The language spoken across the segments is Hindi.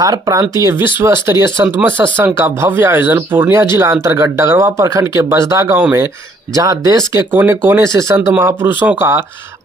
बिहार प्रांतीय विश्व स्तरीय संत मत सत्संग का भव्य आयोजन पूर्णिया जिला अंतर्गत डगरवा प्रखंड के बजदा गांव में, जहां देश के कोने कोने से संत महापुरुषों का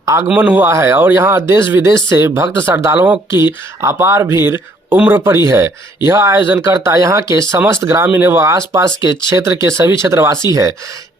आगमन हुआ है और यहां देश विदेश से भक्त श्रद्धालुओं की अपार भीड़ उम्र पड़ी है। यह आयोजनकर्ता यहां के समस्त ग्रामीण व आसपास के क्षेत्र के सभी क्षेत्रवासी है।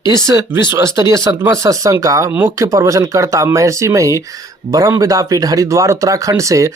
इस विश्व स्तरीय संत मत सत्संग का मुख्य प्रवचनकर्ता महर्षि मही ब्रह्म विद्यापीठ हरिद्वार उत्तराखंड से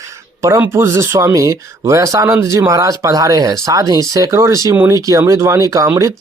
परम पूज्य स्वामी वैशानंद जी महाराज पधारे हैं। साथ ही सैकड़ों ऋषि मुनि की अमृतवाणी का अमृत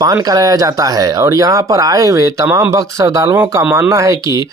पान कराया जाता है और यहाँ पर आए हुए तमाम भक्त श्रद्धालुओं का मानना है कि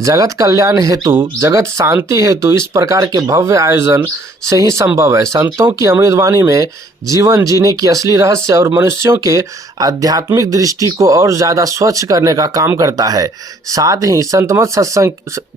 जगत कल्याण हेतु, जगत शांति हेतु इस प्रकार के भव्य आयोजन से ही संभव है। संतों की अमृतवाणी में जीवन जीने की असली रहस्य और मनुष्यों के आध्यात्मिक दृष्टि को और ज़्यादा स्वच्छ करने का काम करता है। साथ ही संत मत सत्संग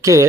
के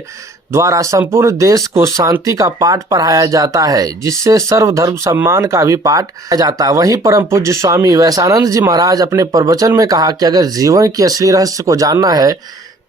द्वारा संपूर्ण देश को शांति का पाठ पढ़ाया जाता है, जिससे सर्वधर्म सम्मान का भी पाठ किया जाता है। वहीं परम पूज्य स्वामी वैशानंद जी महाराज अपने प्रवचन में कहा कि अगर जीवन के असली रहस्य को जानना है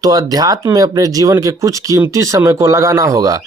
तो अध्यात्म में अपने जीवन के कुछ कीमती समय को लगाना होगा।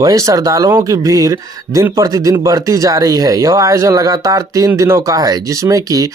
वहीं श्रद्धालुओं की भीड़ दिन प्रतिदिन बढ़ती जा रही है। यह आयोजन लगातार 3 दिनों का है, जिसमें कि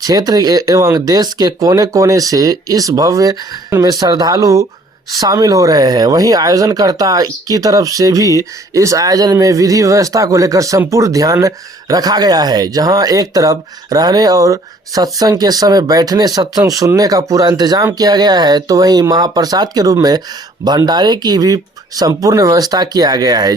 क्षेत्र एवं देश के कोने कोने से इस भव्य में श्रद्धालु शामिल हो रहे हैं। वहीं आयोजनकर्ता की तरफ से भी इस आयोजन में विधि व्यवस्था को लेकर संपूर्ण ध्यान रखा गया है, जहां एक तरफ रहने और सत्संग के समय बैठने, सत्संग सुनने का पूरा इंतजाम किया गया है, तो वहीं महाप्रसाद के रूप में भंडारे की भी संपूर्ण व्यवस्था किया गया है,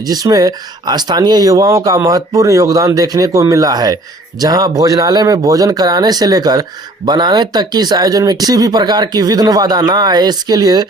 जिसमें स्थानीय युवाओं का महत्वपूर्ण योगदान देखने को मिला है। जहां भोजनालय में भोजन कराने से लेकर बनाने तक की इस आयोजन में किसी भी प्रकार की विघ्न बाधा ना आए, इसके लिए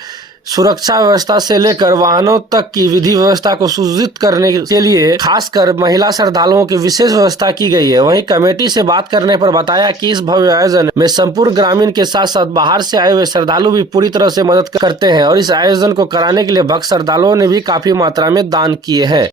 सुरक्षा व्यवस्था से लेकर वाहनों तक की विधि व्यवस्था को सुनिश्चित करने के लिए खासकर महिला श्रद्धालुओं की विशेष व्यवस्था की गई है। वहीं कमेटी से बात करने पर बताया कि इस भव्य आयोजन में संपूर्ण ग्रामीण के साथ साथ बाहर से आए हुए श्रद्धालु भी पूरी तरह से मदद करते हैं और इस आयोजन को कराने के लिए भक्त श्रद्धालुओं ने भी काफी मात्रा में दान किए हैं।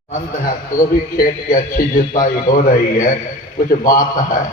तो भी खेत की अच्छी जुताई हो रही है, कुछ बात है,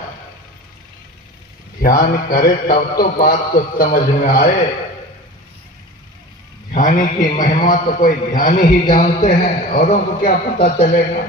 ध्यान करे तब तो बात को समझ में आए। ध्यानी की महिमा तो कोई ध्यानी ही जानते हैं, औरों को क्या पता चलेगा।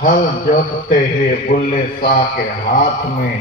हल जोतते हुए बुल्ले शाह के हाथ में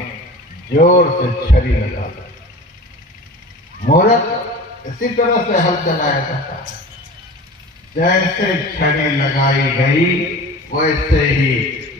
जोर से छड़ी लगा दी। मूर्ख इसी तरह से हल चलाया जाता है, जैसे छड़ी लगाई गई वैसे ही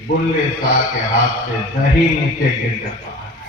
बुल्ले शाह के हाथ से दही नीचे गिर जाता है।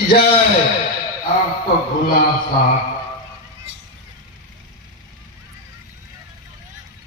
जय। अब तो भुला सा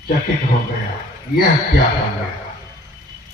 चकित हो गया, यह क्या हो गया,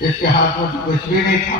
इसके हाथ में तो कुछ भी नहीं था,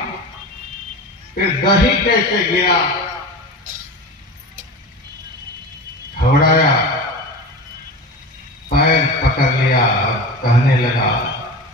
फिर दही कैसे गिरा। घबराया, पैर पकड़ लिया और कहने लगा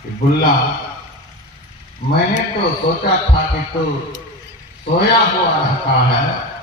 कि बुल्ला, मैंने तो सोचा था कि तू सोया हुआ रहता है,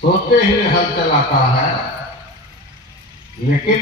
सोते हुए हल चलाता है, लेकिन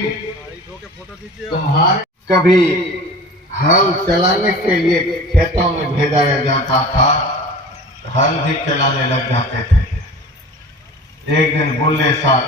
तुम्हारे कभी हल चलाने के लिए खेतों में भेजा जाता था, हल भी चलाने लग जाते थे। एक दिन बुल्ले साहब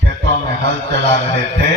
खेतों में हल चला रहे थे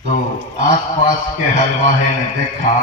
तो आसपास के हलवाहे ने देखा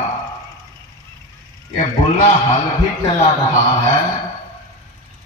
ये बुल्ला हल भी चला रहा है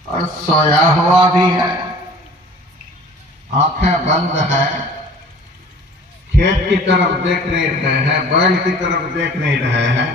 और सोया हुआ भी है, आंखें बंद है, खेत की तरफ देख नहीं रहे हैं, बैल की तरफ देख नहीं रहे हैं,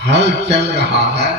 हल चल रहा है।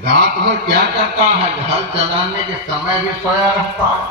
रात भर क्या करता है, हल चलाने के समय भी सोया रहता है।